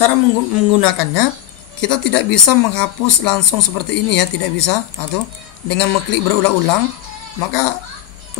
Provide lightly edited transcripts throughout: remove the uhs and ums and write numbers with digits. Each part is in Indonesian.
cara menggunakannya, kita tidak bisa menghapus langsung seperti ini ya, tidak bisa. Atau dengan mengklik berulang-ulang, maka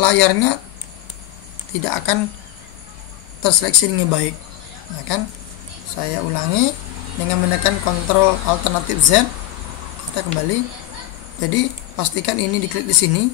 layarnya tidak akan terseleksi dengan baik, ya kan? Saya ulangi dengan menekan Ctrl alternatif Z, kita kembali. Jadi pastikan ini diklik di sini.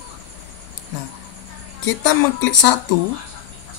Nah, kita mengklik satu,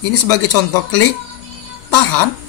ini sebagai contoh, klik, tahan,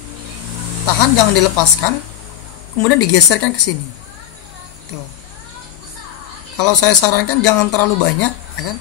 jangan dilepaskan, kemudian digeserkan ke sini. Tuh. Kalau saya sarankan jangan terlalu banyak, ya kan?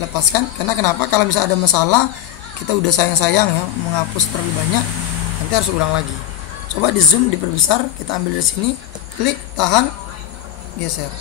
Lepaskan, karena kenapa? Kalau misalnya ada masalah, kita udah sayang-sayang ya menghapus terlalu banyak, nanti harus ulang lagi. Coba di zoom, diperbesar, kita ambil dari sini, klik, tahan, geser.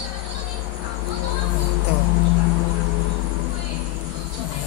Tuh.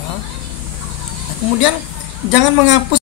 Nah, kemudian jangan menghapus.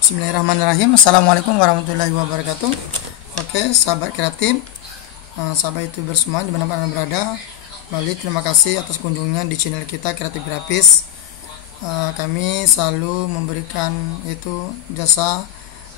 Bismillahirrahmanirrahim. Assalamualaikum warahmatullahi wabarakatuh. Oke, sahabat kreatif, sahabat YouTuber semua dimanapun Anda berada, kembali terima kasih atas kunjungnya di channel kita Kreatif Grafis. Kami selalu memberikan itu jasa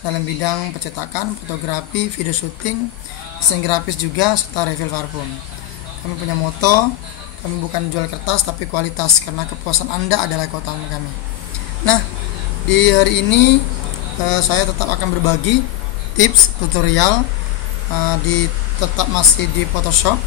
dalam bidang percetakan, fotografi, video syuting, desain grafis juga, serta refill parfum. Kami punya moto, kami bukan jual kertas tapi kualitas, karena kepuasan Anda adalah keutamaan kami. Nah, di hari ini saya tetap akan berbagi tips tutorial tetap masih di Photoshop,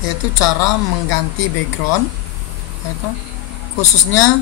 yaitu cara mengganti background, yaitu khususnya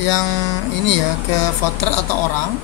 yang ini ya, ke voter atau orang.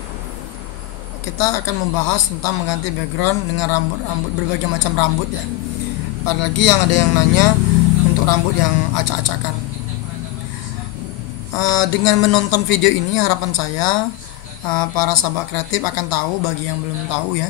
Kita akan membahas tentang mengganti background dengan rambut berbagai macam rambut ya. Apalagi yang ada yang nanya untuk rambut yang acak-acakan. Dengan menonton video ini, harapan saya para sahabat kreatif akan tahu, bagi yang belum tahu ya,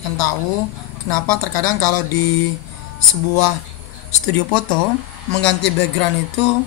akan tahu kenapa terkadang kalau di sebuah studio foto mengganti background itu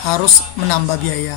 harus menambah biaya.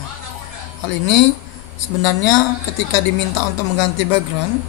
Hal ini sebenarnya ketika diminta untuk mengganti background,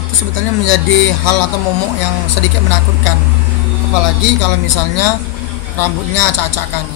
itu sebetulnya menjadi hal atau momok yang sedikit menakutkan, apalagi kalau misalnya rambutnya acak-acakan.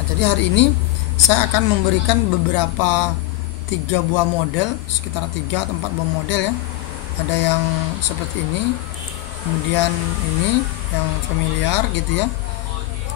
Nah, jadi hari ini saya akan memberikan beberapa 3 buah model, sekitar 3 atau 4 buah model ya. Ada yang seperti ini, kemudian ini yang familiar gitu ya,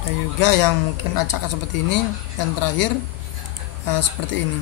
ada juga yang mungkin acakan seperti ini, dan terakhir seperti ini.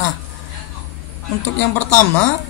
Nah, untuk yang pertama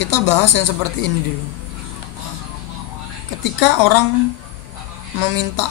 kita bahas yang seperti ini dulu. Ketika orang meminta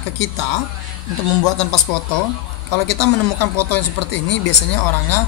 ke kita untuk membuatkan pas foto, kalau kita menemukan foto yang seperti ini, biasanya orangnya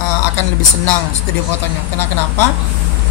akan lebih senang studio fotonya. Kenapa?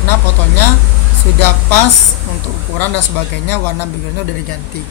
Karena fotonya sudah pas untuk ukuran dan sebagainya, warna backgroundnya udah diganti.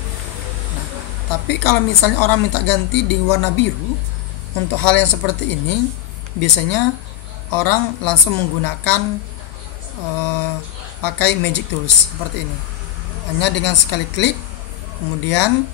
Nah, tapi kalau misalnya orang minta ganti di warna biru, untuk hal yang seperti ini, biasanya orang langsung menggunakan pakai magic tools seperti ini. Hanya dengan sekali klik, kemudian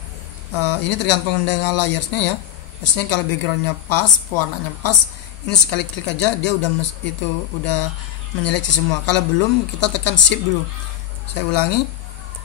ini tergantung dengan layersnya ya. Biasanya kalau backgroundnya pas, warnanya pas, ini sekali klik aja dia udah menyeleksi semua. Kalau belum, kita tekan shift dulu. Saya ulangi,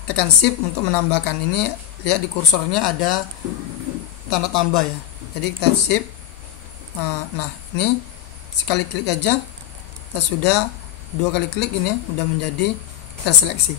tekan shift untuk menambahkan. Ini lihat di kursornya ada tanda tambah ya. Jadi kita shift. Nah, ini sekali klik aja, kita sudah 2 kali klik, ini udah menjadi terseleksi.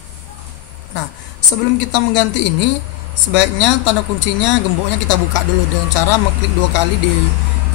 Nah, sebelum kita mengganti ini, sebaiknya tanda kuncinya, gemboknya kita buka dulu dengan cara mengklik 2 kali di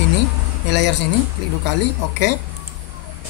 ini, di layar sini, klik 2 kali, oke.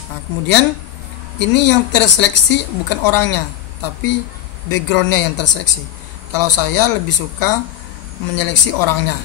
Nah, kemudian ini yang terseleksi bukan orangnya, tapi backgroundnya yang terseleksi. Kalau saya lebih suka menyeleksi orangnya.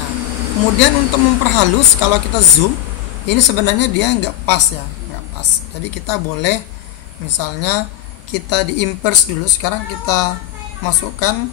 Nah, kemudian untuk memperhalus, kalau kita zoom, ini sebenarnya dia nggak pas ya, nggak pas. Jadi kita boleh, misalnya kita di inverse dulu. Sekarang kita masukkan,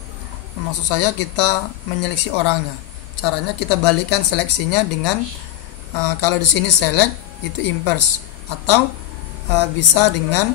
maksud saya kita menyeleksi orangnya. Caranya kita balikkan seleksinya dengan kalau di sini select itu inverse, atau bisa dengan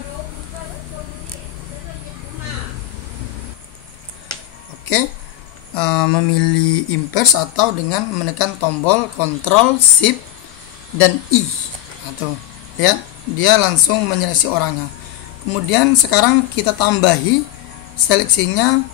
memilih inverse, atau dengan menekan tombol Ctrl Shift dan I. Atau lihat dia langsung menyeleksi orangnya. Kemudian sekarang kita tambahi seleksinya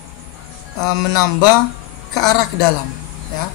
menambah ke arah ke dalam ya.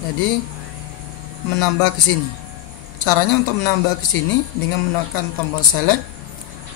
Jadi menambah ke sini. Caranya untuk menambah ke sini dengan menekan tombol select,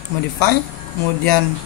modify, kemudian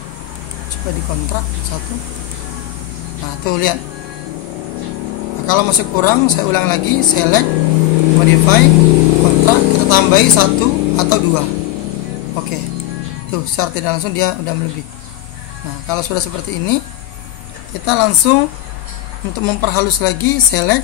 coba dikontrak satu. Nah, tuh lihat. Nah, kalau masih kurang, saya ulang lagi, select, modify, kontrak, kita tambahi 1 atau 2. Oke. Tuh, secara tidak langsung dia udah melebihi. Nah, kalau sudah seperti ini, kita langsung untuk memperhalus lagi, select,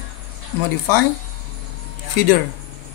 modify, feeder,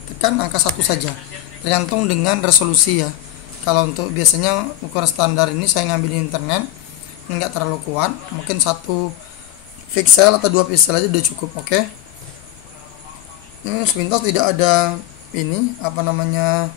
tekan angka 1 saja, tergantung dengan resolusi ya. Kalau untuk biasanya ukuran standar ini saya ngambil di internet, nggak terlalu kuat, mungkin 1 pixel atau 2 pixel aja udah cukup. Oke. Ini sepintas tidak ada ini apa namanya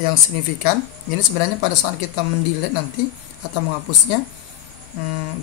yang signifikan. Ini sebenarnya pada saat kita mendelete nanti atau menghapusnya,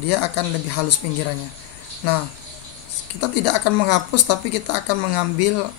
dia akan lebih halus pinggirannya. Nah, kita tidak akan menghapus, tapi kita akan mengambil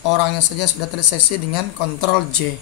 orangnya saja sudah terseleksi dengan Ctrl J.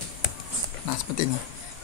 Nah, seperti ini.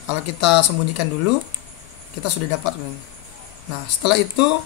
Kalau kita sembunyikan dulu, kita sudah dapat. Nah, setelah itu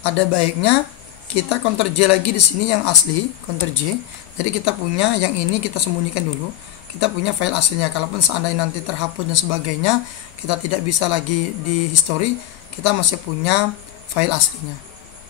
ada baiknya kita Ctrl J lagi di sini yang asli, Ctrl J. Jadi kita punya yang ini kita sembunyikan dulu. Kita punya file aslinya. Kalaupun seandainya nanti terhapus dan sebagainya, kita tidak bisa lagi di history, kita masih punya file aslinya.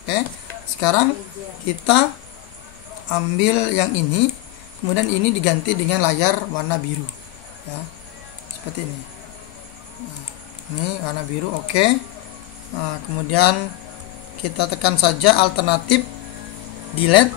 Oke. Sekarang kita ambil yang ini, kemudian ini diganti dengan layar warna biru. Ya. Seperti ini. Nah, ini warna biru, oke. Nah, kemudian kita tekan saja alternatif delete,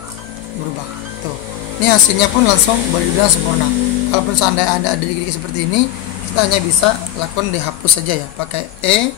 berubah. Tuh. Ini hasilnya pun langsung boleh dibilang sempurna. Kalaupun seandainya ada dikit-dikit seperti ini, kita hanya bisa lakukan dihapus saja ya, pakai E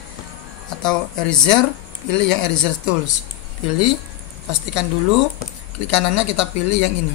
atau eraser, pilih yang eraser tools. Pilih, pastikan dulu klik kanannya kita pilih yang ini,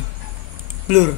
blur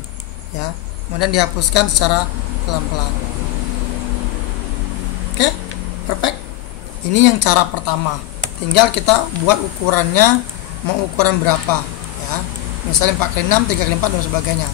ya. Kemudian dihapuskan secara pelan-pelan. Oke, perfect. Ini yang cara pertama. Tinggal kita buat ukurannya, mau ukuran berapa ya. Misalnya 4x6, 3x4 dan sebagainya.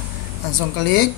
Langsung klik.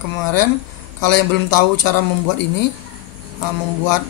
Kemarin kalau yang belum tahu cara membuat ini, membuat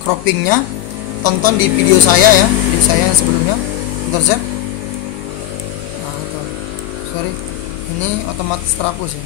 croppingnya, tonton di video saya ya, video saya yang sebelumnya. Ctrl Z. Nah, itu. Sorry. Ini otomatis terhapus ya.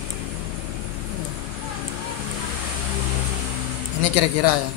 Ini kira-kira ya.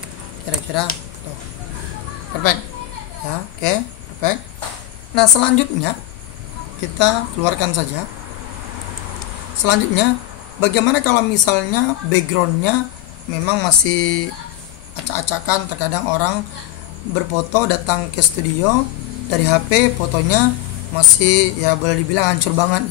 Kira-kira tuh. Perfect. Ya, oke, perfect. Nah, selanjutnya kita keluarkan saja. Selanjutnya, bagaimana kalau misalnya backgroundnya memang masih acak-acakan? Terkadang orang berfoto datang ke studio dari HP, fotonya masih ya boleh dibilang hancur banget.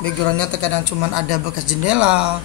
Backgroundnya terkadang cuman ada bekas jendela,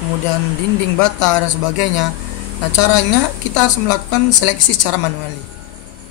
kemudian dinding bata dan sebagainya. Nah, caranya kita harus melakukan seleksi secara manual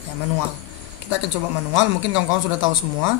ya, manual. Kita akan coba manual, mungkin kawan-kawan sudah tahu semua.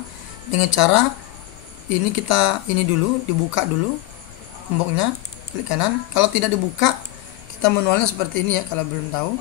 Dengan cara ini, kita ini dulu, dibuka dulu gemboknya, klik kanan. Kalau tidak dibuka, kita manualnya seperti ini ya. Kalau belum tahu,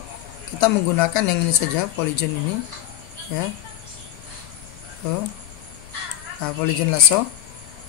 kita menggunakan yang ini saja, polygon ini ya. Nah, polygon lasso.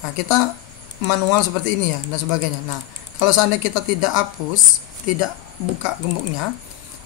Nah, kita manual seperti ini ya dan sebagainya. Nah, kalau seandainya kita tidak hapus, tidak buka gemboknya,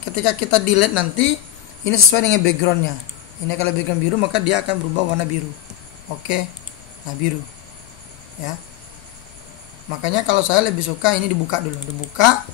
ketika kita delete nanti ini sesuai dengan backgroundnya. Ini kalau background biru, maka dia akan berubah warna biru. Oke, nah biru ya. Makanya kalau saya lebih suka ini dibuka dulu, dibuka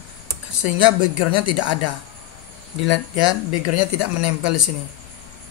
sehingga backgroundnya tidak ada, delete ya, backgroundnya tidak menempel di sini.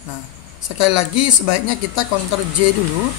Nah, sekali lagi sebaiknya kita Ctrl J dulu.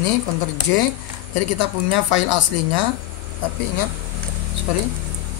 Ini Ctrl J. Jadi kita punya file aslinya, tapi ingat, sorry,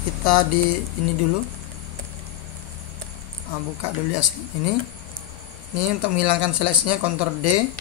kita di ini dulu. Buka dulu asli ini. Ini untuk menghilangkan seleksinya Ctrl D.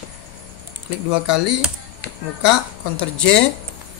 Klik 2 kali, buka, Ctrl J,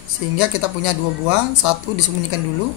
sehingga kita punya 2 buah, satu disembunyikan dulu.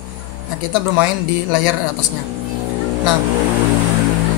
Nah, kita bermain di layar atasnya. Nah,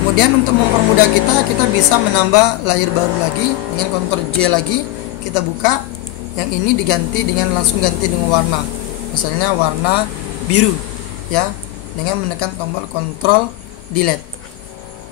kemudian untuk mempermudah kita bisa menambah layar baru lagi dengan Ctrl J lagi, kita buka. Yang ini diganti dengan langsung ganti dengan warna, misalnya warna biru ya, dengan menekan tombol Ctrl Delete.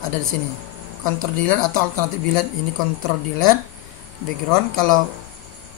Ada di sini Ctrl Delete atau alternatif delete. Ini Ctrl Delete background, kalau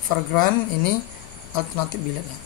foreground ini alternatif delete ya.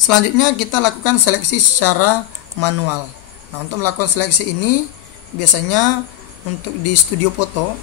Selanjutnya kita lakukan seleksi secara manual. Nah, untuk melakukan seleksi ini biasanya untuk di studio foto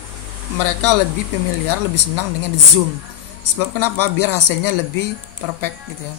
mereka lebih familiar, lebih senang dengan zoom. Sebab kenapa? Biar hasilnya lebih perfect gitu ya.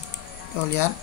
Tuh lihat,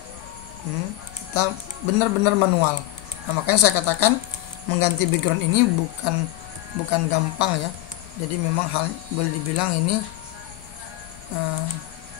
kita benar-benar manual. Nah, makanya saya katakan mengganti background ini bukan gampang ya. Jadi memang hal boleh dibilang ini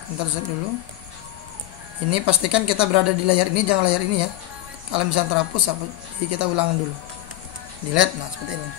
bentar dulu. Ini pastikan kita berada di layar ini, jangan layar ini ya. Kalau misalnya terhapus, jadi kita ulang dulu. Delete, nah seperti ini.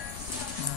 Nah,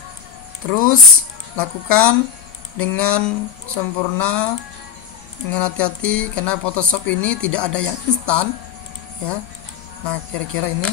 terus lakukan dengan sempurna, dengan hati-hati, karena Photoshop ini tidak ada yang instan ya. Nah, kira-kira ini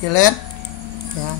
delete ya.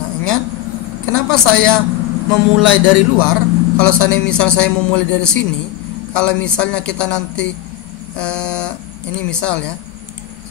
Nah, ingat kenapa saya memulai dari luar? Kalau saya memulai dari sini, kalau misalnya kita nanti ini misal ya,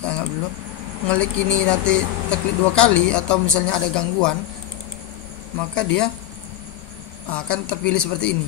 saya nggak dulu ngelik ini, nanti klik 2 kali atau misalnya ada gangguan, maka dia akan terpilih seperti ini.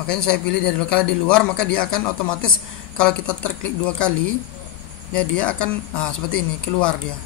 Makanya saya pilih dari luar. Kalau di luar maka dia akan otomatis, kalau kita terklik 2 kali ya dia akan seperti ini keluar dia.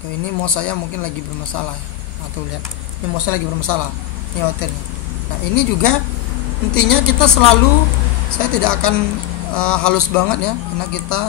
Tuh, ini mouse saya mungkin lagi bermasalah. Nah, tuh lihat, ini mouse lagi bermasalah, ini hotelnya. Nah, ini juga intinya kita selalu, saya tidak akan halus banget ya, karena kita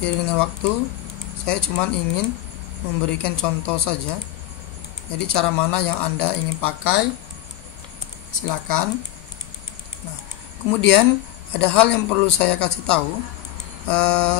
dengan waktu, saya cuman ingin memberikan contoh saja. Jadi cara mana yang Anda ingin pakai, silakan. Nah, kemudian ada hal yang perlu saya kasih tahu.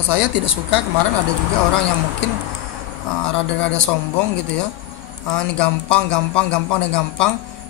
Saya tidak suka, kemarin ada juga orang yang mungkin rada-rada sombong gitu ya. Ini gampang.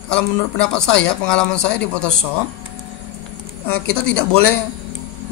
Kalau menurut pendapat saya, pengalaman saya di Photoshop, kita tidak boleh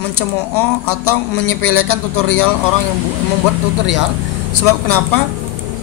mencemooh atau menyepelekan tutorial orang yang membuat tutorial. Sebab kenapa?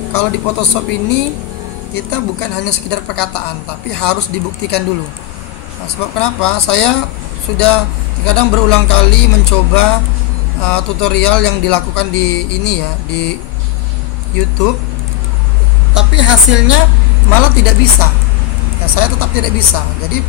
Kalau di Photoshop ini kita bukan hanya sekedar perkataan, tapi harus dibuktikan dulu. Nah, sebab kenapa? Saya sudah kadang berulang kali mencoba tutorial yang dilakukan di ini ya, di YouTube, tapi hasilnya malah tidak bisa. Ya, saya tetap tidak bisa. Jadi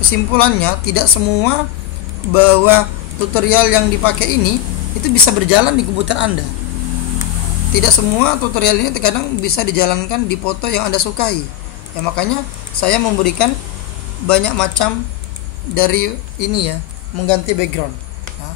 kesimpulannya, tidak semua bahwa tutorial yang dipakai ini itu bisa berjalan di komputer Anda. Tidak semua tutorial ini terkadang bisa dijalankan di foto yang Anda sukai. Ya, makanya saya memberikan banyak macam dari ini ya, mengganti background. Nah,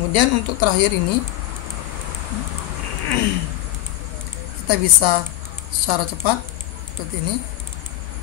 kemudian untuk terakhir ini kita bisa secara cepat seperti ini,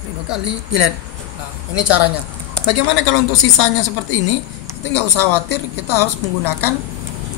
2 kali delete. Nah, ini caranya. Bagaimana kalau untuk sisanya seperti ini? Itu nggak usah khawatir, kita harus menggunakan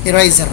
eraser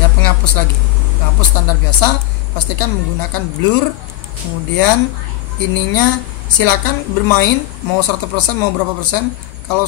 ya, penghapus lagi, penghapus standar biasa. Pastikan menggunakan blur. Kemudian ininya silakan bermain, mau 100% mau berapa persen. Kalau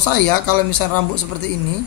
misalnya rambut seperti ini,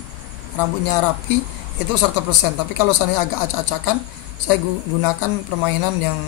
rambutnya rapi, itu 100%. Tapi kalau saya agak acak-acakan, saya gunakan permainan yang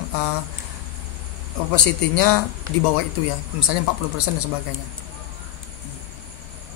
opacity-nya di bawah itu ya, misalnya 40% dan sebagainya.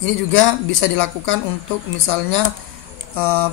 Ini juga bisa dilakukan untuk misalnya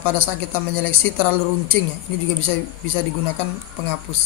pada saat kita menyeleksi terlalu runcing ya, ini juga bisa digunakan penghapus.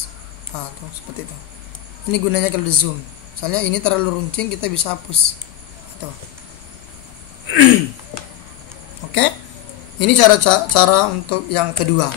Nah, tuh seperti itu. Ini gunanya kalau di zoom. Misalnya ini terlalu runcing, kita bisa hapus. Tuh. Oke. Ini cara untuk yang kedua.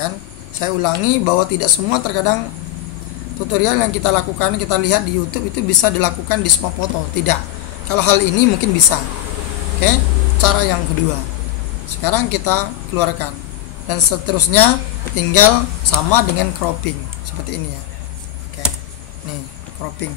Kan? Saya ulangi bahwa tidak semua, terkadang tutorial yang kita lakukan, kita lihat di YouTube itu bisa dilakukan di semua foto. Tidak. Kalau hal ini mungkin bisa. Oke, cara yang kedua. Sekarang kita keluarkan. Dan seterusnya tinggal sama dengan cropping. Seperti ini ya. Oke. Nih, cropping.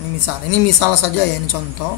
Ini misal saja ya, ini contoh.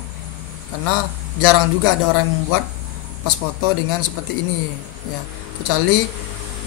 Karena jarang juga ada orang yang membuat pas foto dengan seperti ini ya. Kecuali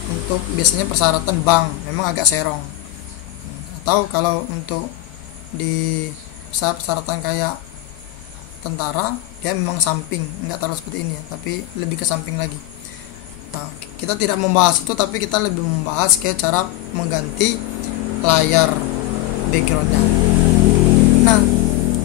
untuk biasanya persyaratan bank, memang agak serong. Atau kalau untuk di persyaratan kayak tentara, dia memang samping, enggak taruh seperti ini ya, tapi lebih ke samping lagi. Nah, kita tidak membahas itu, tapi kita lebih membahas ke cara mengganti layar backgroundnya. Nah,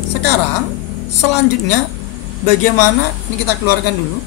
sekarang selanjutnya bagaimana, ini kita keluarkan dulu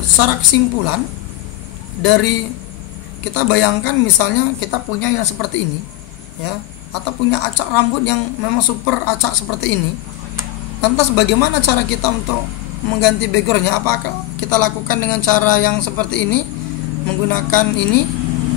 secara kesimpulan dari, kita bayangkan misalnya kita punya yang seperti ini ya, atau punya acak rambut yang memang super acak seperti ini. Lantas bagaimana cara kita untuk mengganti backgroundnya? Apakah kita lakukan dengan cara yang seperti ini, menggunakan ini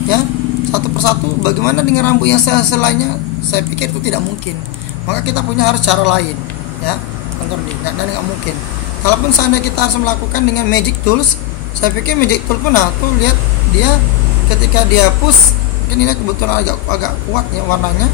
ya satu persatu. Bagaimana dengan rambut yang selainnya? Saya pikir itu tidak mungkin. Maka kita punya harus cara lain ya, kontrol D. Dan nggak mungkin. Kalaupun seandainya kita harus melakukan dengan magic tools, saya pikir magic tool pun, nah tuh lihat dia ketika dia hapus, mungkin ini kebetulan agak kuat ya warnanya,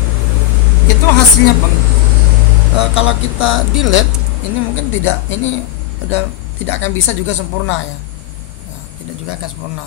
itu hasilnya pun kalau kita delete ini mungkin tidak, ini udah tidak akan bisa juga sempurna ya, tidak juga akan sempurna.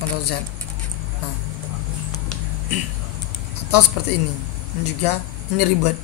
Ctrl Z. Nah, atau seperti ini juga, ini ribet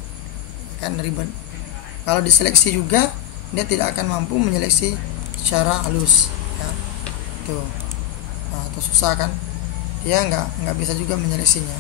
kan, ribet. Kalau diseleksi juga dia tidak akan mampu menyeleksi secara halus ya, tuh. Nah, itu susah kan, dia nggak bisa juga menyeleksinya,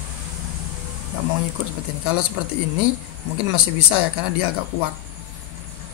nggak mau ngikut seperti ini. Kalau seperti ini mungkin masih bisa ya, karena dia agak kuat.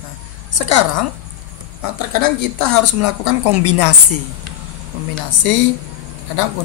Nah, sekarang terkadang kita harus melakukan kombinasi, kadang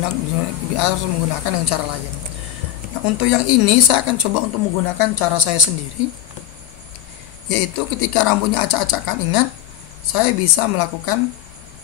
harus menggunakan dengan cara lain. Nah, untuk yang ini saya akan coba untuk menggunakan cara saya sendiri, yaitu ketika rambutnya acak-acakan. Ingat, saya bisa melakukan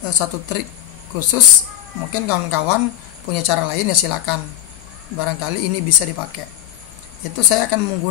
satu trik khusus. Mungkin kawan-kawan punya cara lain ya, silakan, barangkali ini bisa dipakai. Itu saya akan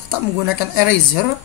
tetap menggunakan eraser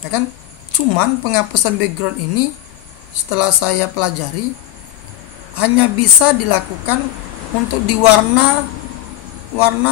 ya kan. Cuman penghapusan background ini setelah saya pelajari hanya bisa dilakukan untuk di warna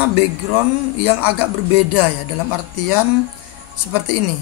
background yang agak berbeda ya, dalam artian seperti ini.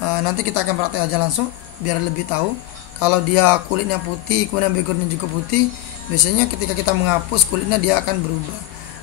Nanti kita akan praktek aja langsung biar lebih tahu. Kalau dia kulitnya putih kemudian backgroundnya juga putih, biasanya ketika kita menghapus kulitnya dia akan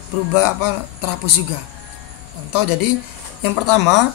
berubah terhapus juga. Contoh, jadi yang pertama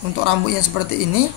untuk rambut yang seperti ini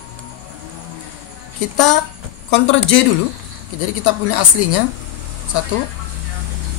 kita Ctrl J dulu. Jadi kita punya aslinya satu,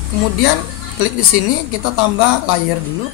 kemudian klik di sini, kita tambah layer dulu.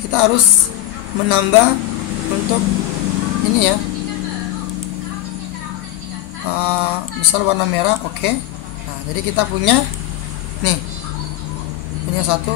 Kita harus menambah untuk ini ya, misal warna merah, oke. Nah, jadi kita punya satu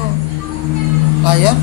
layar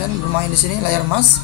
dan bermain di sini layar emas.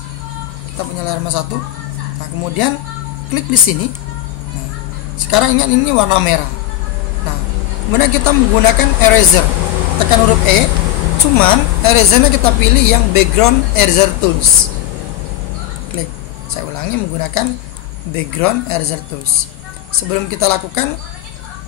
Kita punya layar emas satu. Nah, kemudian klik di sini. Nah, sekarang ingat ini warna merah. Nah, kemudian kita menggunakan eraser, tekan huruf E. Cuman erasernya kita pilih yang background eraser tools. Klik. Saya ulangi, menggunakan background eraser tools. Sebelum kita lakukan,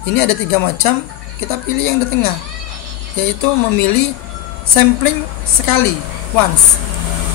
ini ada 3 macam. Kita pilih yang di tengah, yaitu memilih sampling sekali, once.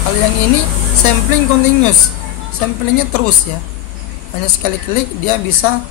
Kalau yang ini sampling continuous, samplingnya terus ya, hanya sekali klik dia bisa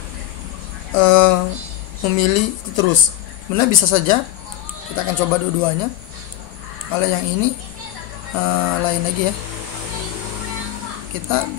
memilih itu terus. Benar, bisa saja kita akan coba dua-duanya. Kalau yang ini lain lagi ya,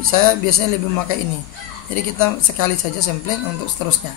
saya biasanya lebih memakai ini, jadi kita sekali saja sampling untuk seterusnya.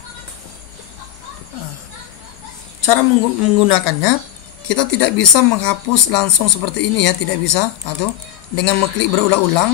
Cara menggunakannya, kita tidak bisa menghapus langsung seperti ini ya, tidak bisa. Atau dengan mengklik berulang-ulang,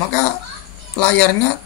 maka layarnya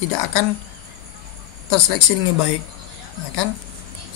tidak akan terseleksi dengan baik. Nah kan,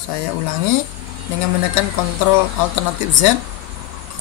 saya ulangi dengan menekan Ctrl Alternatif Z.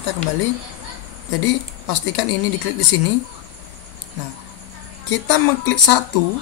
Kita kembali. Jadi pastikan ini diklik di sini. Nah, kita mengklik satu.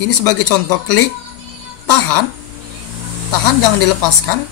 Ini sebagai contoh, klik, tahan, jangan dilepaskan,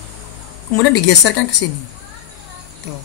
kemudian digeserkan ke sini. Tuh.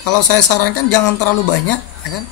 Kalau saya sarankan jangan terlalu banyak, ya kan?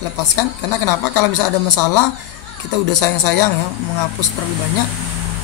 Lepaskan, karena kenapa? Kalau misalnya ada masalah, kita udah sayang-sayang ya menghapus terlalu banyak,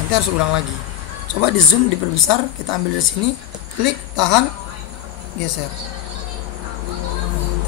nanti harus ulang lagi. Coba di zoom, diperbesar, kita ambil dari sini, klik, tahan, geser.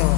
Tuh.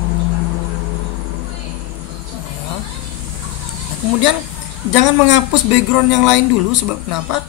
Nah, kemudian jangan menghapus background yang lain dulu. Sebab kenapa?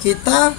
Kita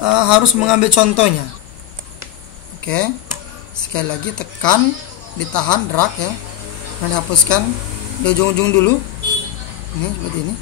harus mengambil contohnya. Oke, sekali lagi tekan, ditahan, drag ya, dan dihapuskan di ujung-ujung dulu. Ini seperti ini.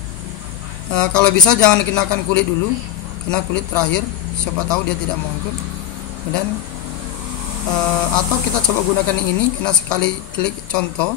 Kalau bisa jangan kenakan kulit dulu, kena kulit terakhir. Siapa tahu dia tidak mau ikut. Kemudian atau kita coba gunakan yang ini, kena sekali klik contoh.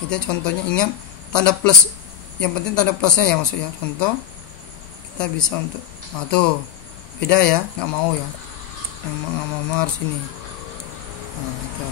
Itu contohnya, ingat tanda plus. Yang penting tanda plusnya ya, maksudnya contoh kita bisa untuk tuh beda ya, nggak mau ya, memang harus ini. Nah, itu.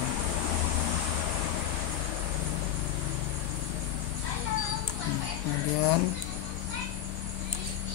Kemudian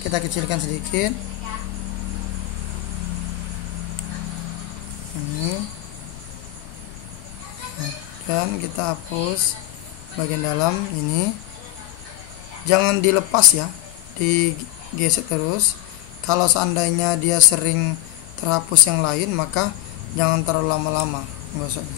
kita kecilkan sedikit. ini. Nah, dan kita hapus bagian dalam ini, jangan dilepas ya, digesek terus. Kalau seandainya dia sering terhapus yang lain, maka jangan terlalu lama-lama gosoknya.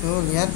Tuh lihat,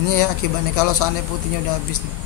ini ya akibatnya kalau seandainya putihnya udah habis nih.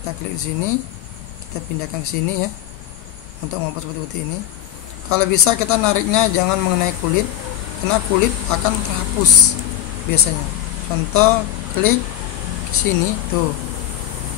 Kita klik di sini, kita pindahkan ke sini ya untuk menghapus putih-putih ini. Kalau bisa kita nariknya jangan mengenai kulit, karena kulit akan terhapus biasanya. Contoh, klik ke sini tuh,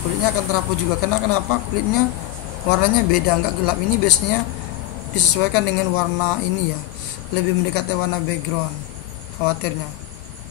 kulitnya akan terhapus juga. Karena kenapa? Kulitnya warnanya beda, nggak gelap. Ini biasanya disesuaikan dengan warna ini ya, lebih mendekati warna background. Khawatirnya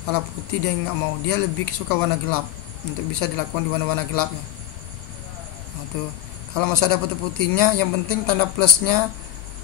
kalau putih dia nggak mau, dia lebih suka warna gelap. Untuk bisa dilakukan di warna-warna gelapnya. Nah tuh, kalau masih ada putih-putihnya, yang penting tanda plusnya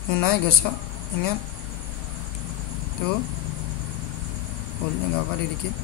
mengenai, gosok, ingat tuh, kulitnya nggak apa dikit,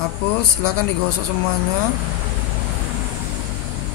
hapus, silahkan digosok semuanya.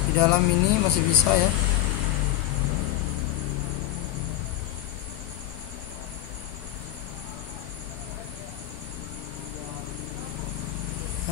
Di dalam ini masih bisa ya.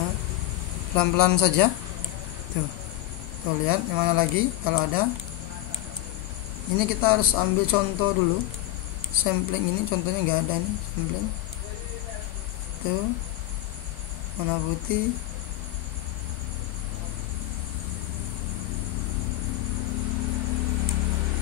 Nah, pelan-pelan saja tuh. Tuh lihat yang mana lagi kalau ada. Ini kita harus ambil contoh dulu, sampling ini contohnya nggak ada nih, sampling tuh warna putih.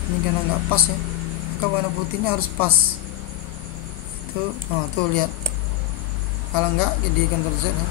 Ini karena nggak pas ya, maka warna putihnya harus pas tuh. Oh tuh lihat, kalau nggak jadi Ctrl Z ya.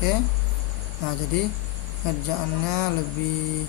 Oke, nah jadi kerjaannya lebih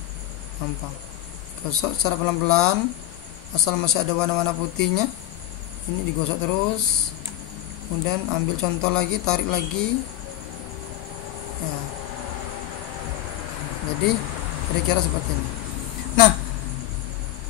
gampang. Gosok secara pelan-pelan, asal masih ada warna-warna putihnya. Ini digosok terus, kemudian ambil contoh lagi, tarik lagi ya. Jadi kira-kira seperti ini. Nah,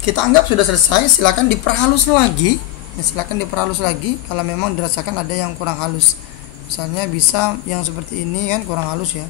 kita anggap sudah selesai. Silakan diperhalus lagi ya, silakan diperhalus lagi kalau memang dirasakan ada yang kurang halus. Misalnya bisa yang seperti ini kan kurang halus ya.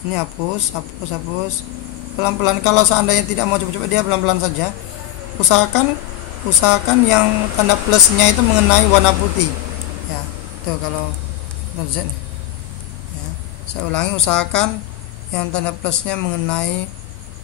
Ini hapus pelan-pelan. Kalau seandainya tidak mau cepat-cepat, dia pelan-pelan saja. Usahakan yang tanda plusnya itu mengenai warna putih ya. Tuh kalau Z ya, saya ulangi, usahakan yang tanda plusnya mengenai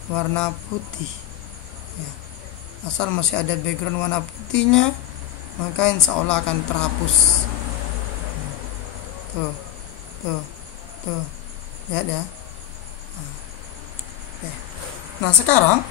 warna putih ya. Asal masih ada background warna putihnya, maka insya Allah akan terhapus. Tuh lihat ya. Nah sekarang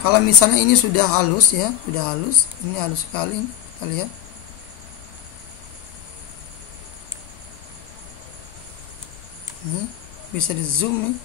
kalau misalnya ini sudah halus ya, ini halus sekali, kita lihat. Ini bisa di zoom nih,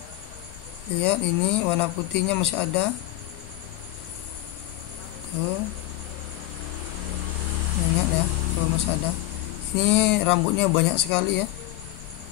lihat ini warna putihnya masih ada tuh, ingat ya, tuh masih ada. Ini rambutnya banyak sekali ya,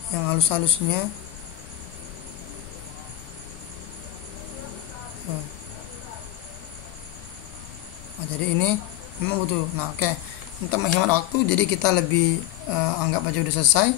yang halus-halusnya. Nah, jadi ini memang butuh. Nah oke, untuk menghemat waktu, jadi kita lebih anggap aja udah selesai.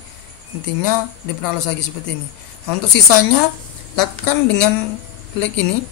Intinya diperhalus lagi seperti ini. Nah untuk sisanya lakukan dengan klik ini,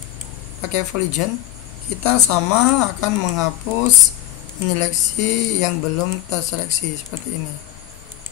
pakai Polygon. Kita sama akan menghapus, menyeleksi yang belum terseleksi seperti ini.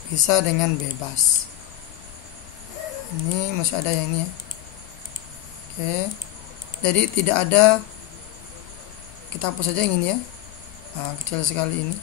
Bisa dengan bebas. Ini masih ada yang ini ya. Oke, jadi tidak ada, kita hapus saja yang ini ya. Nah kecil sekali ini.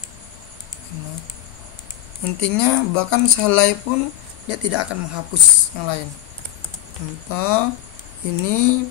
Nah, intinya bahkan sehelai pun dia tidak akan menghapus yang lain. Contoh ini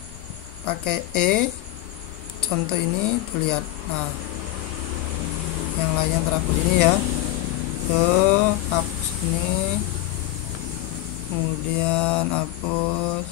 pakai contoh ini tuh lihat. Nah yang lainnya terhapus ini ya. Tuh hapus ini, kemudian hapus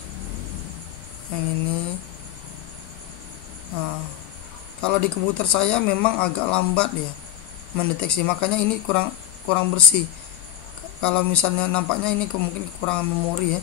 yang ini. Nah kalau di komputer saya memang agak lambat ya mendeteksi, makanya ini kurang bersih. Kalau misalnya nampaknya ini mungkin kekurangan memori ya.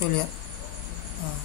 Tuh lihat. Nah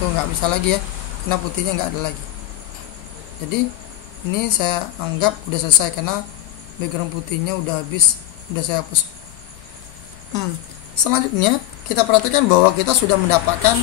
tuh nggak bisa lagi ya, karena putihnya nggak ada lagi. Jadi Ini saya anggap udah selesai karena background putihnya udah habis, udah saya hapus. Selanjutnya kita perhatikan bahwa kita sudah mendapatkan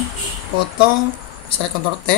foto, misalnya Ctrl T,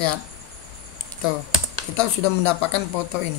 lihat tuh, kita sudah mendapatkan foto ini,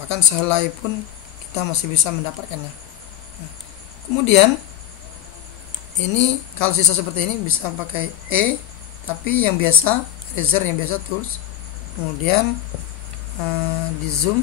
bahkan sehelai pun kita masih bisa mendapatkannya. Kemudian ini kalau sisa seperti ini bisa pakai E, tapi yang biasa eraser, yang biasa tools, kemudian di zoom.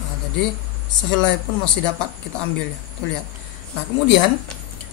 Nah, jadi sehelai pun masih dapat kita ambil ya, tuh lihat. Nah, kemudian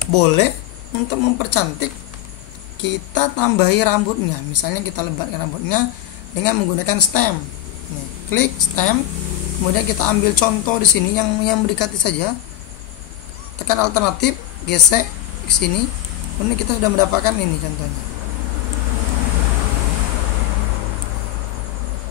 boleh untuk mempercantik kita tambahi rambutnya, misalnya kita lebatkan rambutnya dengan menggunakan stem. Nih, klik stem, kemudian kita ambil contoh di sini yang mendekati saja, tekan alternatif, gesek ke sini, kemudian kita sudah mendapatkan ini contohnya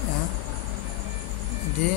ya. Jadi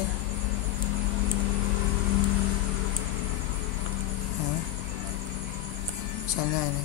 misalnya ini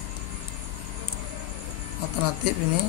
alternatif ini.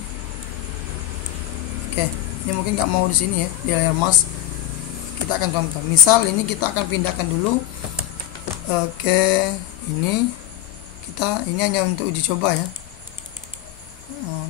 Oke, ini mungkin nggak mau di sini ya, di layar mas. Kita akan contoh, misal ini kita akan pindahkan dulu. Oke, ini hanya untuk uji coba ya.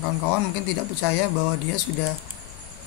Kawan-kawan mungkin tidak percaya bahwa dia sudah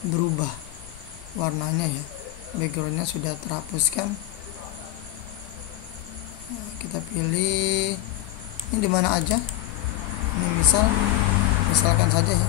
berubah warnanya ya, backgroundnya sudah terhapuskan. Kita pilih ini di mana aja, ini misalkan saja ya,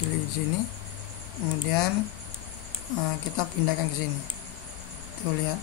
pilih di sini, kemudian kita pindahkan ke sini, tuh lihat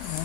ya.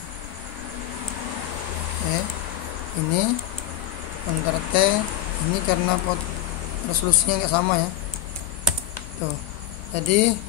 Oke, ini Ctrl T, ini karena resolusinya nggak sama ya, tuh jadi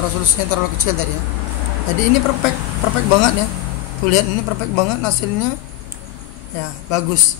resolusinya terlalu kecil tadi ya. Jadi ini perfect banget ya, tuh lihat, ini perfect banget hasilnya ya, bagus.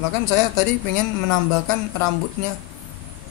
Bahkan saya tadi pengen menambahkan rambutnya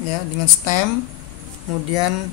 ya dengan stem, kemudian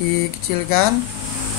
dikecilkan,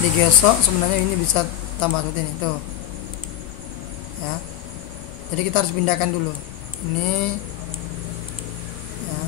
digesok, sebenarnya ini bisa tambah seperti ini tuh ya. Jadi kita harus pindahkan dulu ini ya,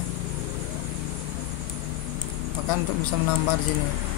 bahkan untuk bisa menambah di sini tuh.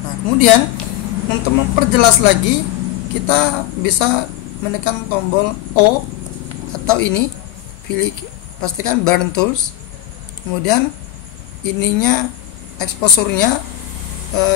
Nah, kemudian untuk memperjelas lagi kita bisa menekan tombol O atau ini, pilih, pastikan burn tools, kemudian ininya exposure-nya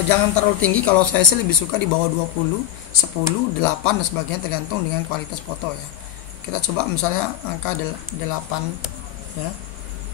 jangan terlalu tinggi. Kalau saya sih lebih suka di bawah 20, 10, 8 dan sebagainya, tergantung dengan kualitas foto ya. Kita coba misalnya angka 8 ya.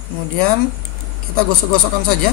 Kemudian kita gosok-gosokkan saja.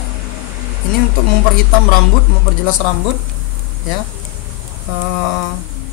Ini untuk memperhitam rambut, memperjelas rambut ya.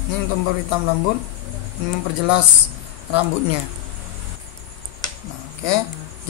Ini untuk memperhitam rambut, ini memperjelas rambutnya. Nah, oke.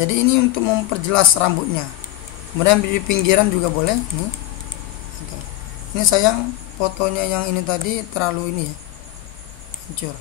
Jadi ini untuk memperjelas rambutnya. Kemudian di pinggiran juga boleh nih. Ini sayang fotonya yang ini tadi terlalu ini ya, hancur.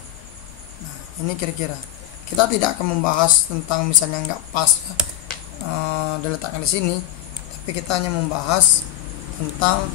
Nah, ini kira-kira kita tidak akan membahas tentang misalnya nggak pas ya, diletakkan di sini, tapi kita hanya membahas tentang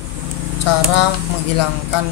cara menghilangkan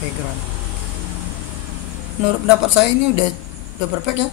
background. Menurut pendapat saya ini udah perfect ya,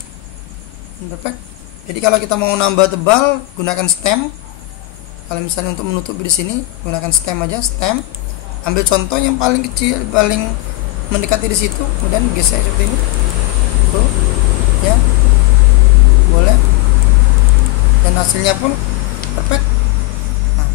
perfect. Jadi kalau kita mau nambah tebal, gunakan stem. Kalau misalnya untuk menutup di sini, gunakan stem aja, stem. Ambil contoh yang paling kecil, paling mendekati di situ, kemudian gesek seperti ini, tuh, ya, boleh. Dan hasilnya pun perfect. Nah,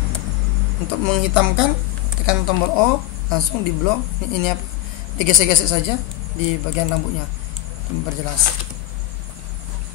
untuk menghitamkan, tekan tombol O, langsung di blok. Ini apa? Digesek-gesek saja di bagian rambutnya, memperjelas.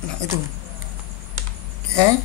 Nah, itu. Oke,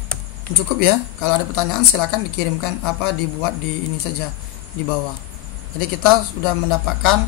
cukup ya. Kalau ada pertanyaan silakan dikirimkan, dibuat di ini saja di bawah. Jadi kita sudah mendapatkan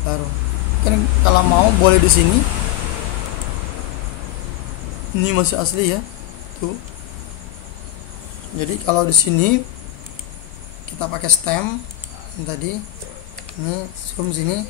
baru. Mungkin kalau mau boleh di sini. Ini masih asli ya. Tuh. Jadi kalau di sini kita pakai stem yang tadi. Ini zoom sini.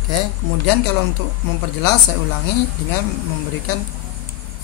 Oke, kemudian kalau untuk memperjelas saya ulangi dengan memberikan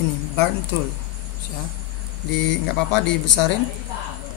ini burn tool ya, di nggak apa-apa dibesarin,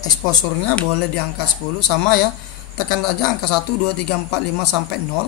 exposure-nya boleh di angka 10 sama ya, tekan aja angka 1 2 3 4 5 sampai 0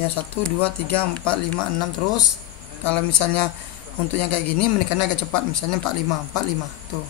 ya, 1 2 3 4 5 6 terus. Kalau misalnya untuk yang kayak gini menekannya agak cepat, misalnya 45 tuh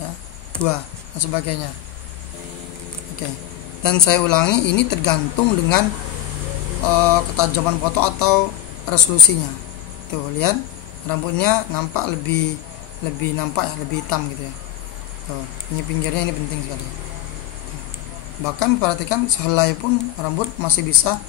ya, 2 dan sebagainya. Oke, dan saya ulangi, ini tergantung dengan ketajaman foto atau resolusinya. Tuh lihat rambutnya nampak lebih nampak ya, lebih hitam gitu ya. Tuh, ini pinggirnya, ini penting sekali. Bahkan perhatikan sehelai pun rambut masih bisa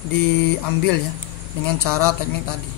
diambil ya dengan cara teknik tadi.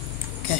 Oke,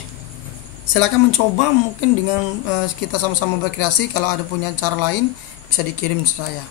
silakan mencoba, mungkin dengan kita sama-sama berkreasi. Kalau ada punya cara lain bisa dikirim ke saya.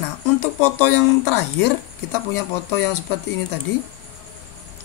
Nah, untuk foto yang terakhir kita punya foto yang seperti ini tadi.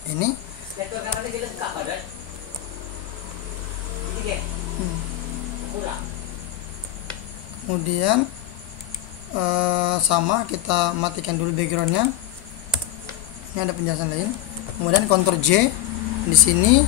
Ini kemudian sama, kita matikan dulu backgroundnya. Ini ada penjelasan lain. Kemudian Ctrl J, di sini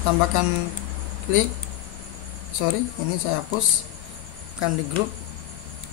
tambahkan klik, ini saya hapus, kan di grup,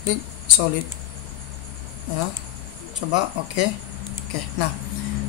klik solid ya, coba oke. Nah,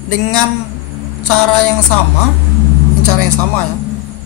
dengan cara yang sama ya,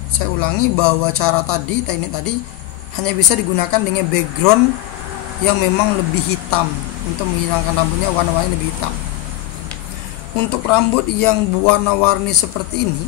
saya ulangi bahwa cara tadi, teknik tadi hanya bisa digunakan dengan background yang memang lebih hitam untuk menghilangkan rambutnya warna-warni lebih hitam. Untuk rambut yang warna-warni seperti ini,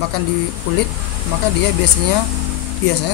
bahkan di kulit, maka dia biasanya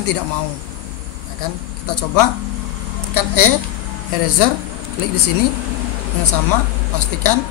tidak mau ya kan. Kita coba tekan eraser, klik di sini yang sama, pastikan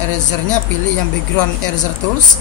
erasernya pilih yang background eraser tools,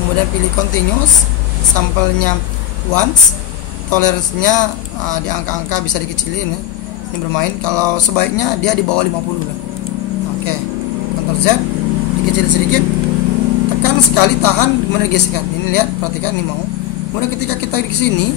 kemudian pilih continuous, sampelnya once, toleransinya di angka-angka bisa dikecilin ya. Ini bermain, kalau sebaiknya dia di bawah 50 lah. Oke, Ctrl Z, dikecilin sedikit, tekan sekali, tahan, kemudian geser. Ini lihat, perhatikan, ini mau. Kemudian ketika kita di sini,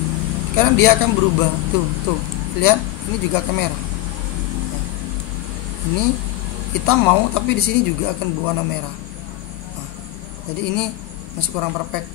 sekarang dia akan berubah. Tuh, lihat, ini juga kamera. Ini hitam mau, tapi di sini juga akan berwarna merah. Nah, jadi ini masih kurang perfect.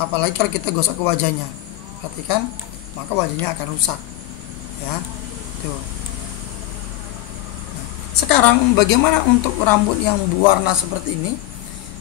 Apalagi kalau kita gosok ke wajahnya, perhatikan, maka wajahnya akan rusak. Ya, tuh. Nah, sekarang bagaimana untuk rambut yang berwarna seperti ini?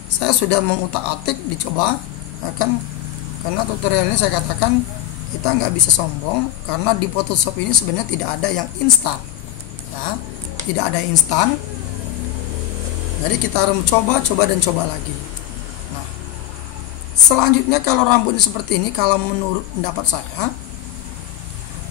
Saya sudah mengutak-atik, dicoba, ya kan? Karena tutorial ini saya katakan kita nggak bisa sombong, karena di Photoshop ini sebenarnya tidak ada yang instan. Ya, tidak ada instan. Jadi kita harus coba lagi. Nah, selanjutnya kalau rambutnya seperti ini, kalau menurut pendapat saya,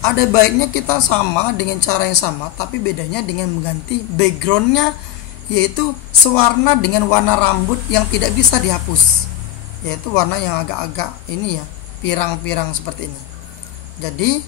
ada baiknya kita sama dengan cara yang sama, tapi bedanya dengan mengganti backgroundnya, yaitu sewarna dengan warna rambut yang tidak bisa dihapus, yaitu warna yang agak-agak ini ya, pirang-pirang seperti ini. Jadi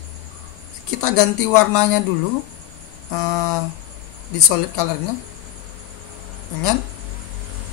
kita ganti warnanya dulu di solid colornya. Ingat,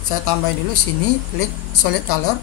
saya tambah dulu sini, klik solid color,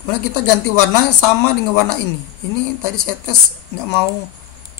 kemudian kita ganti warna sama dengan warna ini. Ini tadi saya tes nggak mau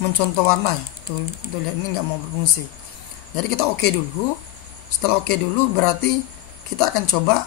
mencontoh warna ya, tuh lihat, ini nggak mau berfungsi. Jadi kita oke dulu. Setelah oke dulu, berarti kita akan coba,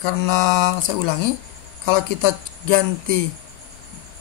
karena saya ulangi, kalau kita ganti,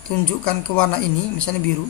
tunjukkan ke warna ini, misalnya biru,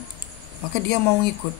maka dia mau ngikut.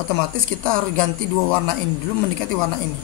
Otomatis kita harus ganti dua warna ini dulu mendekati warna ini.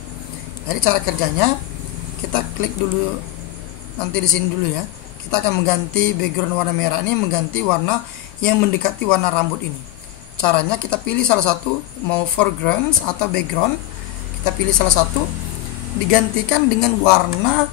Jadi cara kerjanya, kita klik dulu nanti di sini dulu ya. Kita akan mengganti background warna merah ini, mengganti warna yang mendekati warna rambut ini. Caranya kita pilih salah satu, mau foreground atau background, kita pilih salah satu, digantikan dengan warna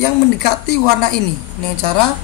yang mendekati warna ini. Dengan cara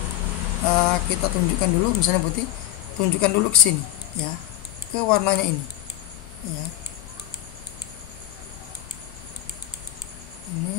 kita tunjukkan dulu, misalnya putih, tunjukkan dulu ke sini ya, ke warnanya ini ya. Ini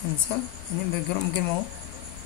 cancel, ini background, mungkin mau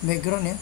background ya.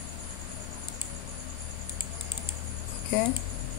Oke,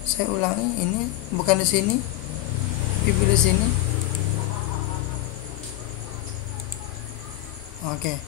saya ulangi, ini bukan di sini, pilih di sini. Oke,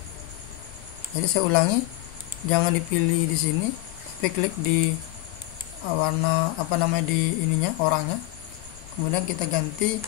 jadi saya ulangi, jangan dipilih di sini, tapi klik di warna apa namanya, di ininya, orangnya, kemudian kita ganti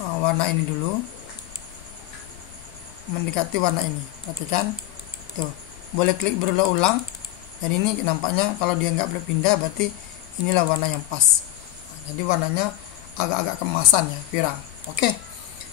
warna ini dulu mendekati warna ini. Perhatikan tuh, boleh klik berulang-ulang, dan ini nampaknya kalau dia nggak berpindah berarti inilah warna yang pas. Nah, jadi warnanya agak-agak kemasan ya, pirang. Oke.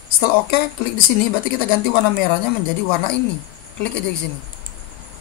Setelah oke, klik di sini, berarti kita ganti warna merahnya menjadi warna ini. Klik aja di sini.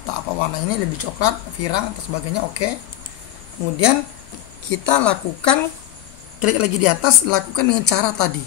Tak apa warna ini lebih coklat, pirang atau sebagainya, oke. Kemudian kita lakukan, klik lagi di atas, lakukan dengan cara tadi.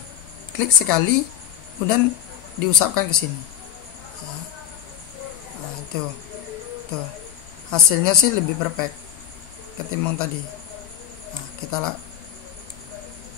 Klik sekali, kemudian diusapkan ke sini. Nah, tuh. Hasilnya sih lebih perfect ketimbang tadi. Nah, kita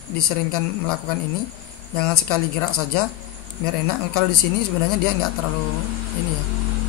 diseringkan melakukan ini, jangan sekali gerak saja biar enak. Kalau di sini sebenarnya dia nggak terlalu ini ya,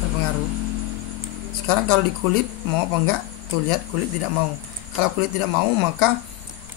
berpengaruh. Sekarang kalau di kulit mau apa enggak, tuh lihat kulit tidak mau. Kalau kulit tidak mau, maka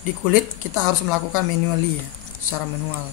di kulit kita harus melakukan manually ya, secara manual.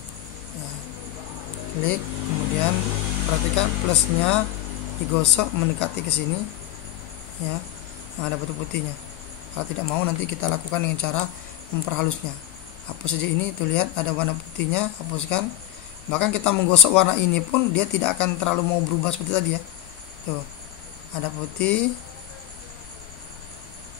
Nah, klik, kemudian perhatikan plusnya digosok mendekati ke sini ya. Nah, ada putih-putihnya. Kalau tidak mau, nanti kita lakukan dengan cara memperhalusnya. Hapus saja ini, tuh lihat ada warna putihnya, hapuskan. Bahkan kita menggosok warna ini pun dia tidak akan terlalu mau berubah seperti tadi ya. Tuh, ada putih.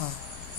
Nah,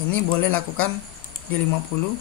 ini boleh lakukan di 50.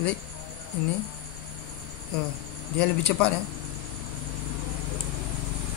Klik ini. Tuh, dia lebih cepat ya.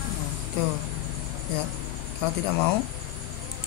Nah, tuh. Ya. Kalau tidak mau,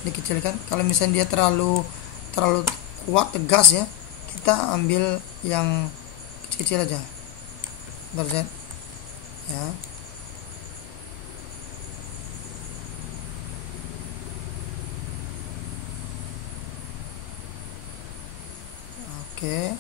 dikecilkan. Kalau misalnya dia terlalu kuat, tegas ya, kita ambil yang kecil-kecil aja. Berzet ya. Oke.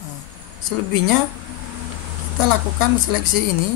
Nah, selebihnya kita lakukan seleksi ini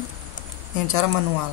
dengan cara manual,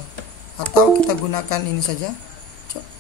atau kita gunakan ini saja,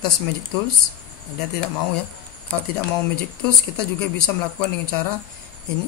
tes magic tools. Dia tidak mau ya. Kalau tidak mau magic tools, kita juga bisa melakukan dengan cara ini.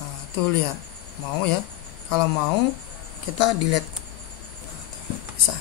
Nah, tuh lihat, mau ya. Kalau mau, kita delete. Bisa.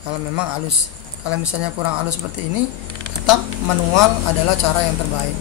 Kalau memang halus. Kalau misalnya kurang halus seperti ini, tetap manual adalah cara yang terbaik.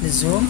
Di zoom,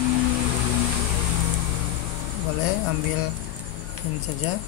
boleh ambil ini saja,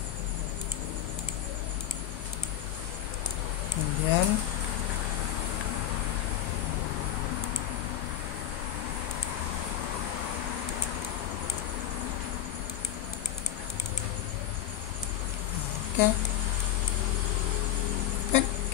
kemudian oke.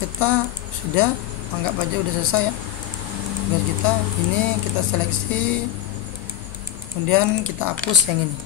Kita sudah anggap aja udah selesai ya. Tugas kita ini, kita seleksi, kemudian kita hapus yang ini.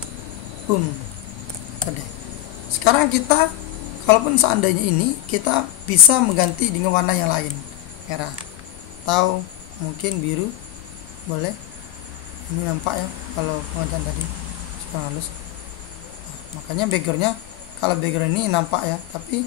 Boom. Oke. Sekarang kita, kalaupun seandainya ini, kita bisa mengganti dengan warna yang lain, merah atau mungkin biru, boleh. Ini nampak ya kalau pengerjaan tadi sekarang halus. Nah, makanya backgroundnya, kalau background ini nampak ya, tapi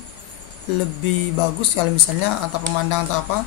lebih bagus kalau misalnya atap pemandangan atau apa,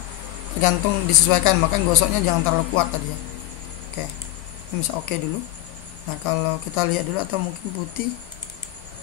tergantung disesuaikan. Maka gosoknya jangan terlalu kuat tadi ya. Oke, ini bisa oke dulu. Nah, kalau kita lihat dulu, atau mungkin putih,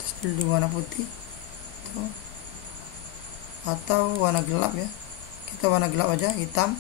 terus dulu warna putih tuh, atau warna gelap ya, kita warna gelap aja, hitam.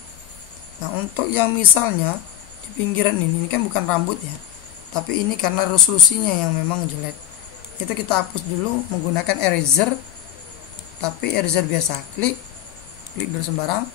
Nah, untuk yang misalnya di pinggiran ini kan bukan rambut ya, tapi ini karena resolusinya yang memang jelek, itu kita hapus dulu menggunakan eraser, tapi eraser biasa. Klik dulu sembarang,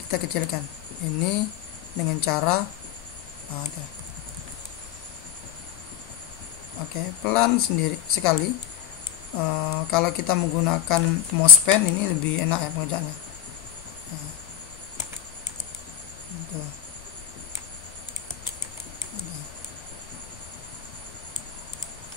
kita kecilkan ini dengan cara oke, pelan sendiri sekali. Kalau kita menggunakan mouse pen ini lebih enak ya pengerjaannya.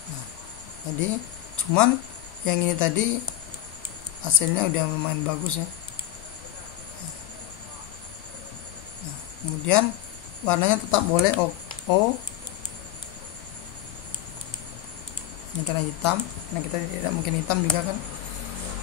Nah, jadi cuman yang ini tadi hasilnya udah lumayan bagus ya. Nah, kemudian warnanya tetap boleh ini karena hitam, karena kita tidak mungkin hitam juga kan,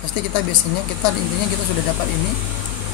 pasti kita biasanya intinya kita sudah dapat ini.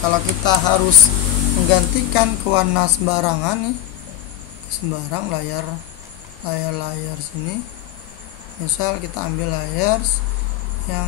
Kalau kita harus menggantikan ke warna sembarangan nih, sembarang layar sini, misal kita ambil layers yang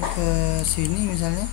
ke sini misalnya,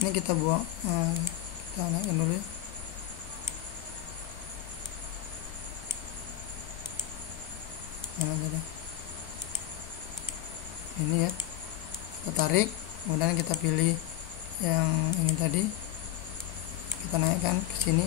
ini kita buang, kita naikkan dulu ya. ini ya, kita tarik, kemudian kita pilih yang ini tadi, kita naikkan ke sini,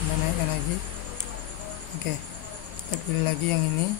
kita naikkan lagi. Oke, kita pilih lagi yang ini.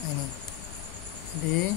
Nah, ini jadi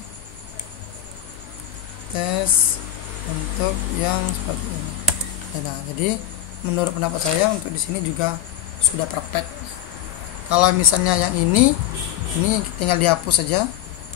tes untuk yang seperti ini. Nah, jadi menurut pendapat saya untuk di sini juga sudah perfect. Kalau misalnya yang ini tinggal dihapus saja.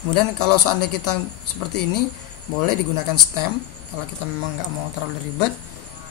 Kemudian kalau seandainya kita seperti ini, boleh digunakan stem kalau kita memang nggak mau terlalu ribet.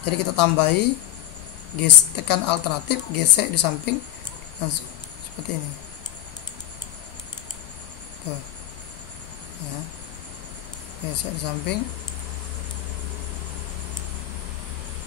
Jadi kita tambahi, tekan alternatif, gesek di samping, langsung seperti ini. Tuh. Ya. Gesek di samping.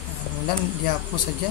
Nah, kemudian dihapus saja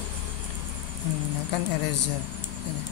menggunakan eraser. Ini.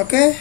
Oke,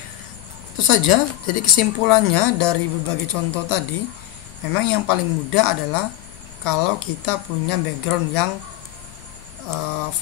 itu saja. Jadi kesimpulannya dari berbagai contoh tadi, memang yang paling mudah adalah kalau kita punya background yang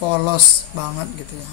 polos banget gitu ya.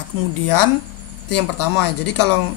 Nah, kemudian itu yang pertama ya. Jadi kalau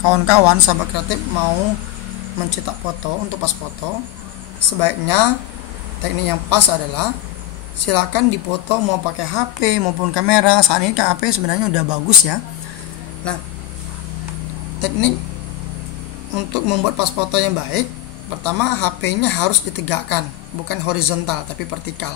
kawan-kawan sahabat kreatif mau mencetak foto untuk pas foto, sebaiknya teknik yang pas adalah silakan dipoto mau pakai HP maupun kamera. Saat ini HP sebenarnya udah bagus ya. Nah, teknik untuk membuat pas foto yang baik, pertama HP-nya harus ditegakkan, bukan horizontal tapi vertikal.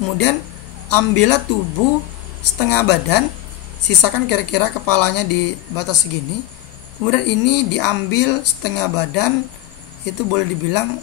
Kemudian ambillah tubuh setengah badan, sisakan kira-kira kepalanya di batas segini. Kemudian ini diambil setengah badan, itu boleh dibilang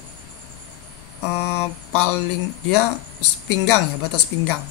paling dia pinggang ya, batas pinggang.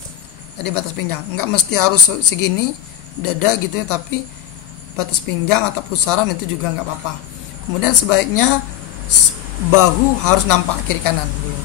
Tadi batas pinggang, nggak mesti harus segini dada gitu ya, tapi batas pinggang atau pusaran itu juga nggak apa-apa. Kemudian sebaiknya bahu harus nampak kiri kanan dulu.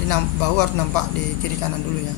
Jadi bahu harus nampak di kiri kanan dulu ya.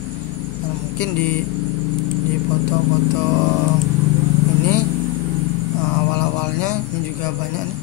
Nah, mungkin di foto-foto ini awal-awalnya ini juga banyak nih.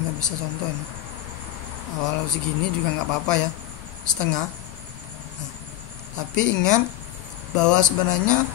Nggak bisa contoh ini. Awal segini juga nggak apa-apa ya, setengah. Nah, tapi ingat bahwa sebenarnya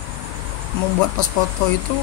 membuat pas foto itu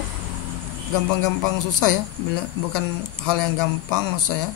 gampang-gampang susah ya, bukan hal yang gampang maksud saya.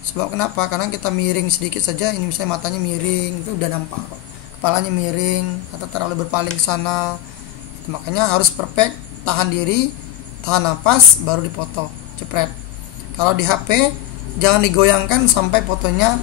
Sebab kenapa? Karena kita miring sedikit saja, ini misalnya matanya miring itu udah nampak kok. Kepalanya miring atau terlalu berpaling ke sana. Itu makanya harus perfect, tahan diri, tahan napas baru dipoto, cepret. Kalau di HP jangan digoyangkan sampai fotonya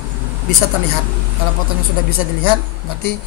bisa terlihat. Kalau fotonya sudah bisa dilihat, berarti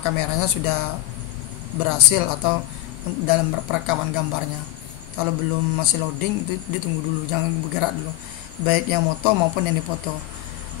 kameranya sudah berhasil atau dalam perekaman gambarnya. Kalau belum masih loading itu ditunggu dulu, jangan bergerak dulu, baik yang moto maupun yang dipoto.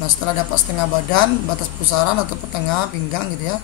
Nah, setelah dapat setengah badan, batas pusaran atau pertengah pinggang gitu ya,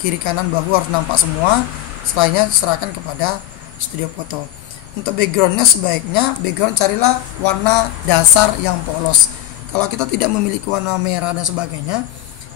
kiri kanan bahu harus nampak semua. Setelahnya serahkan kepada studio foto. Untuk backgroundnya sebaiknya background carilah warna dasar yang polos. Kalau kita tidak memiliki warna merah dan sebagainya,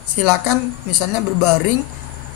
silakan misalnya berbaring,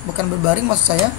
bukan berbaring maksud saya,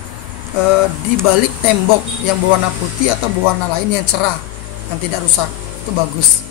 di balik tembok yang berwarna putih atau berwarna lain yang cerah, yang tidak rusak, itu bagus.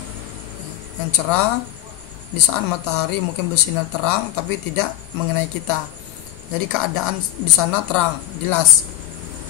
Yang cerah di saat matahari mungkin bersinar terang tapi tidak mengenai kita, jadi keadaan di sana terang jelas.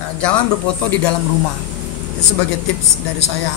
Nah, jangan berfoto di dalam rumah, itu sebagai tips dari saya.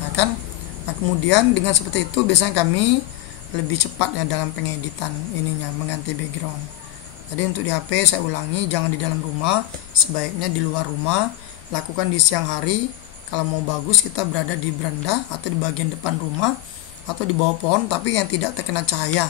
Nah, kemudian dengan seperti itu biasanya kami lebih cepat ya dalam pengeditan ininya, mengganti background. Jadi untuk di HP saya ulangi, jangan di dalam rumah, sebaiknya di luar rumah. Lakukan di siang hari. Kalau mau bagus kita berada di beranda atau di bagian depan rumah atau di bawah pohon tapi yang tidak terkena cahaya.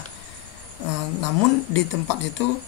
Namun di tempat itu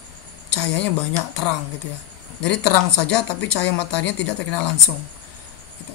cahayanya banyak, terang gitu ya. Jadi terang saja tapi cahaya mataharinya tidak terkena langsung. Gitu.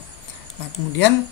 Nah, kemudian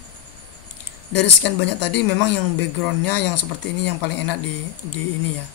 dari sekian banyak tadi memang yang backgroundnya yang seperti ini yang paling enak di ini ya,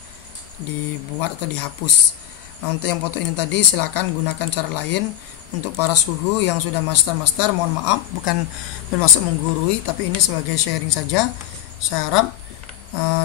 dibuat atau dihapus. Nah, untuk yang foto ini tadi silakan gunakan cara lain. Untuk para suhu yang sudah master, mohon maaf bukan bermaksud menggurui, tapi ini sebagai sharing saja. Saya harap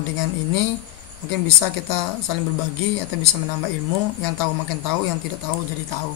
dengan ini mungkin bisa kita saling berbagi atau bisa menambah ilmu. Yang tahu makin tahu, yang tidak tahu jadi tahu.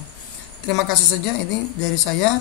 Terima kasih saja, ini dari saya.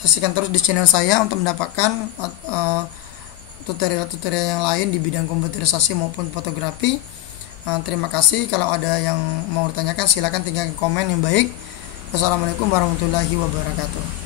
Saksikan terus di channel saya untuk mendapatkan tutorial-tutorial yang lain di bidang komputerisasi maupun fotografi. Terima kasih. Kalau ada yang mau ditanyakan silakan tinggalkan komen yang baik. Wassalamualaikum warahmatullahi wabarakatuh.